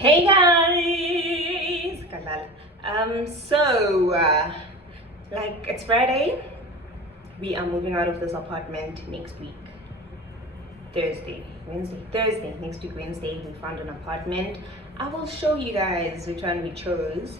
Hey guys, like it's Friday. We are moving out of this apartment next week. Thursday, next week Wednesday, we found an apartment. I will show you guys which one we chose,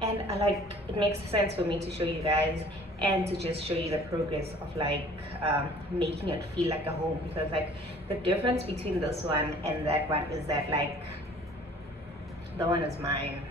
and it makes sense for me to show you guys and to just show you the progress of making it feel like a home, because the difference between this one and that one is that the one is mine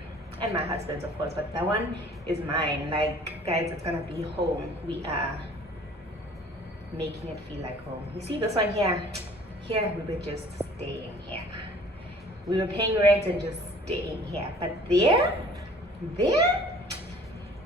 and my husband's, of course, but that one is mine. Guys, it's gonna be home. We are making it feel like home. You see this one here we were just staying here. We were paying rent and just staying here, but there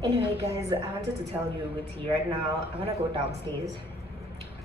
anyway guys, I wanted to tell you with you right now, I want to go downstairs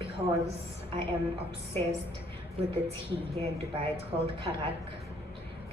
because I am obsessed with the tea here in Dubai. It's called Karak.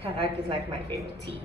Karak is like my favorite tea.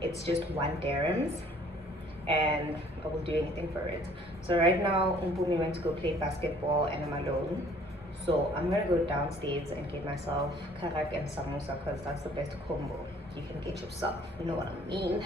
It's just 1 dirhams and I will do anything for it. So right now Umpumi went to go play basketball and I'm alone, so I'm gonna go downstairs and get myself Karak and samosa, because that's the best combo you can get yourself, you know what I mean.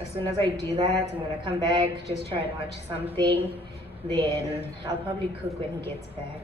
As soon as I do that, I'm gonna come back, just try and watch something, then I'll probably cook when he gets back.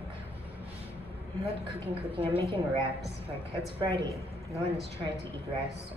I'm not cooking, I'm making wraps. It's Friday, no one is trying to eat rice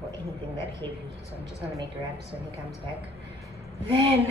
or anything that heavy, so I'm just gonna make wraps when he comes back. Then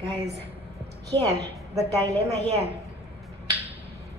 guys, here the dilemma here,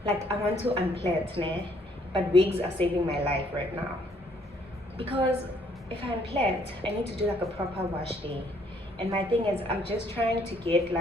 I want to unplait, but wigs are saving my life right now, because if I unplait, I need to do a proper wash day. And my thing is, I'm just trying to get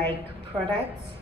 products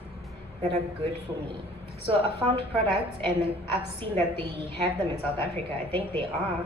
that are good for me. So I found products and I've seen that they have them in South Africa. I think they are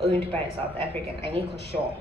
owned by a South African, I need for sure.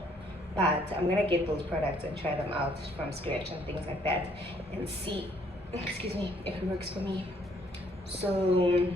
But I'm gonna get those products and try them out from scratch and things like that and see, excuse me, if it works for me. So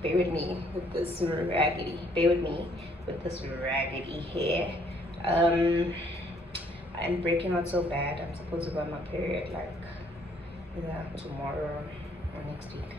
bear with me with this raggedy hair. I'm breaking out so bad. I'm supposed to go on my period either tomorrow or next week,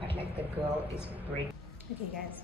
but the girl is breaking. Okay guys,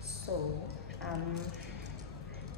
so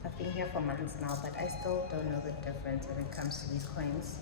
I've been here for months now, but I still don't know the difference when it comes to these coins.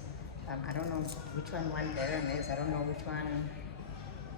I don't know which one 1 dirham is. I don't know which one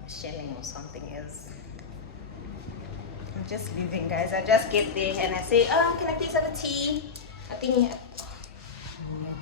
shilling or something is. I'm just leaving, guys. I just get there and I say, oh, can I please have a tea? I think you have...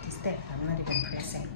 this step, I'm not even pressing.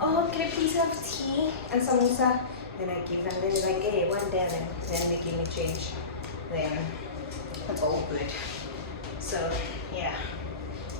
Oh, can I please have tea and samosa? Then I give them, then they're like, hey, 1 dirham. Then they give me change. Then it's all good. So yeah,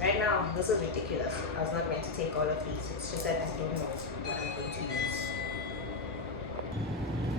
right now this is ridiculous. I was not meant to take all of these. It's just that I don't know what I'm going to use.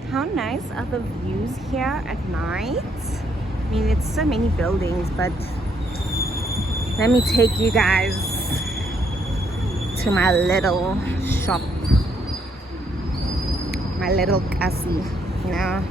How nice are the views here at night? I mean, it's so many buildings, but let me take you guys to my little shop, my little kasi. Now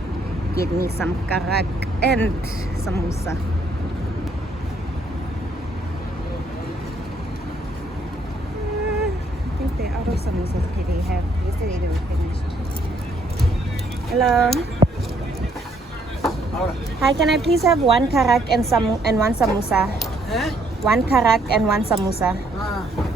get me some karak and samosa. They're out of samosas. Okay, they have. Yesterday they were finished. Hello. Hi, can I please have 1 karak and 1 samosa? Huh? 1 karak and 1 samosa.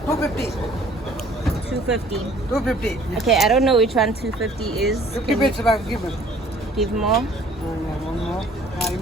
250. 250. 250. Okay, I don't know which one 250 is. Give it back, give it. Give more? One more.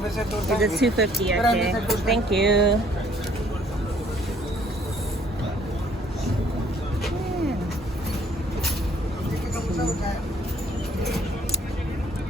Is it 250? Okay. Thank you.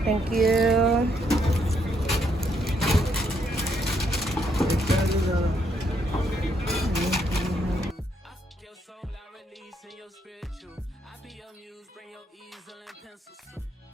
Thank you.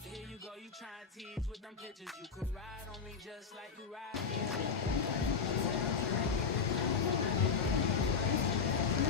Here you go, you try and tease with them pictures. You could ride on me just like you ride me.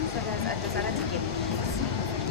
So guys, I decided to get these.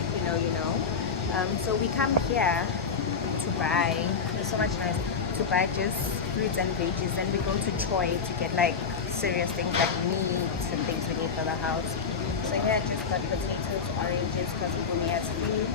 If you know. So we come here to buy, it's so much nice, to buy just fruits and veggies, and we go to Choi to get serious things like meat and things we need for the house. So here I just got potatoes, oranges, because Bumi has food,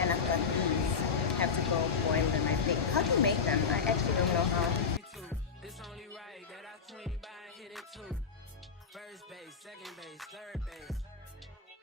and I've got these. Have to go boil them, I think. How do you make them? I actually don't know how. It's only right that I swing by and hit it too. First base, second base, third base.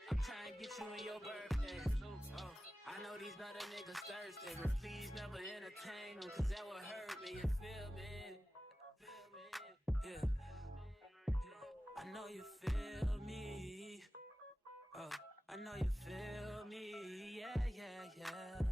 I'm trying to get you in your birthday. Oh, I know these better niggas thirsty, but please never entertain them, cause that would hurt me, you feel me? Yeah. I know you feel me. Oh, I know you feel me. Yeah, yeah, yeah.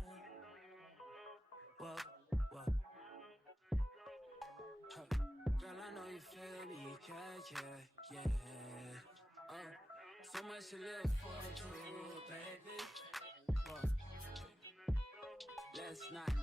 Whoa, whoa. Huh. Girl, I know you feel me. Yeah, yeah, yeah. Oh, so much to live for, too, baby. Whoa. Let's not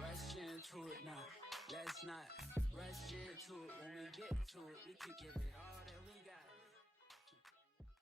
rush into it now. Let's not rush into it. When we get to it, we can give it all that we got.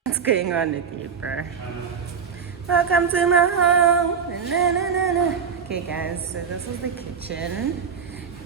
What's going on with you, bro? Welcome to my home. Na, na, na, na. Okay, guys, so this is the kitchen.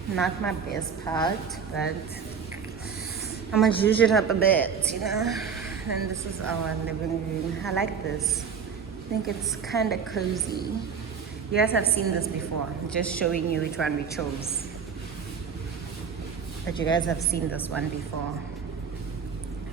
Not my best part, but I'm gonna zhuzh it up a bit, you know. And this is our living room. I like this. I think it's kind of cozy. You guys have seen this before. I'm just showing you which one we chose. But you guys have seen this one before.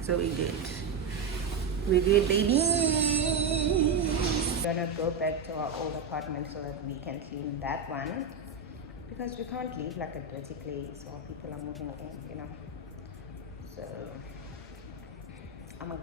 So we did. We did, baby. We're gonna go back to our old apartment so that we can clean that one. Because we can't leave like a dirty place or people are moving in, you know. So I'm gonna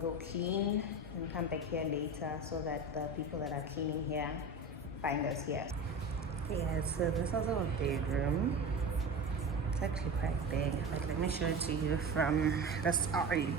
go clean and come back here later so that the people that are cleaning here find us here. Yeah, so this is our bedroom. It's actually quite big, but let me show it to you from the side.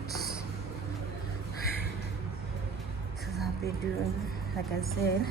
This is our bedroom. Like I said,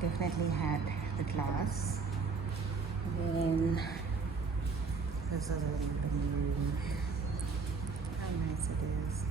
definitely had the glass. Then this is a living room. How nice it is.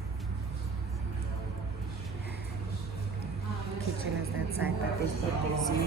Kitchen is that side, but this is busy.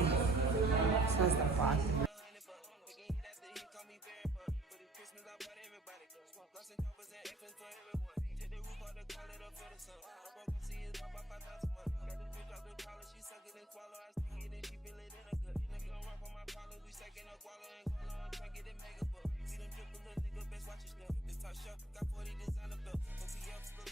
So is the bathroom.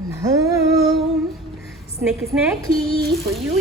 No, snacky for you.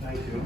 Thank you.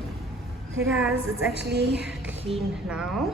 Hey guys, it's actually clean now.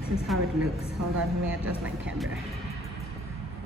This is how it looks. Hold on, let me adjust my camera.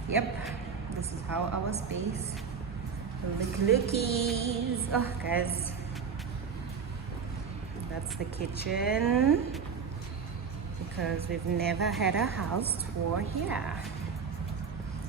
Yep, this is how our space lookies. Oh guys, that's the kitchen because we've never had a house tour here.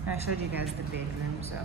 I showed you guys the bedroom, so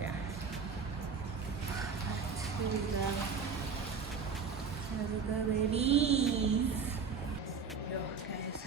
yeah. Here we go. Here we go, babies. Yo, guys.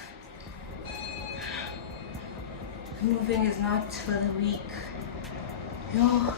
Moving is not for the weak. Yo,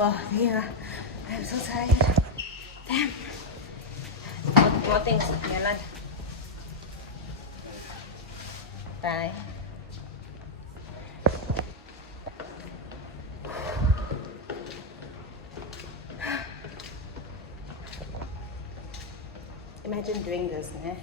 oh, yeah. I'm so tired. Damn. More things. Yeah, bye. Imagine doing this, eh?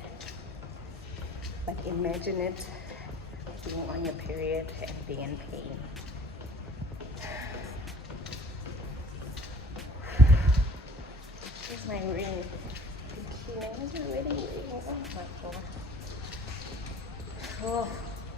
Like imagine it being on your period and being in pain. Here's my ring. Where's my wedding ring? Oh my god. Oh,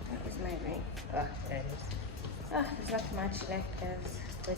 where's my ring? Oh, there it is. Oh, there's not much left, guys. But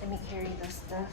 let me carry this stuff.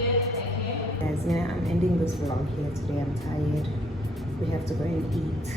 Guys, yeah, I'm ending this vlog here today. I'm tired. We have to go and eat,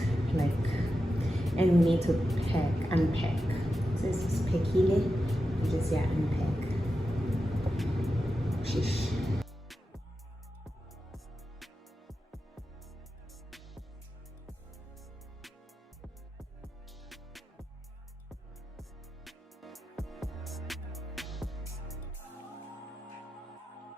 and we need to unpack. So this is pekile. We just unpack. Shish.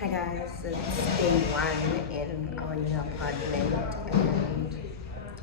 Hi guys, it's day one in our new apartment and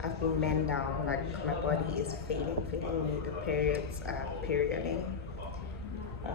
I've been man down, like my body is failing me, the periods are perioding. I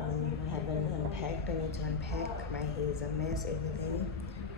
haven't unpacked, I need to unpack, my hair is a mess, everything.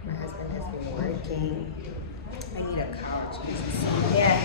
My husband has been working. I need a couch, yeah.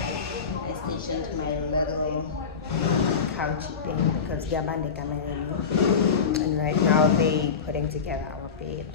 I stationed my little couchy thing because and right now they putting together our bed.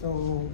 So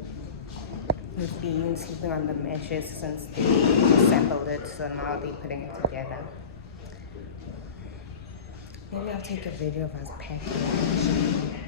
we've been sleeping on the meshes since they assembled it, so now they're putting it together. Maybe I'll take a video of us packing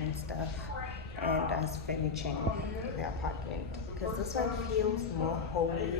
and stuff and us finishing the apartment because this one feels more homey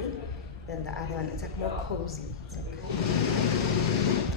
than the other one. It's like more cozy. It's like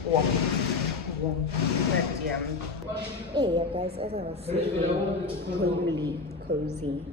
warm. But yeah. Hey guys, as I was saying, homely, cozy.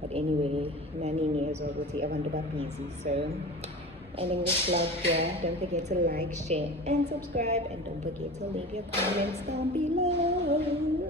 But anyway, Nani knows already. I want to be busy, so ending this vlog here. Don't forget to like, share, and subscribe, and don't forget to leave your comments down below.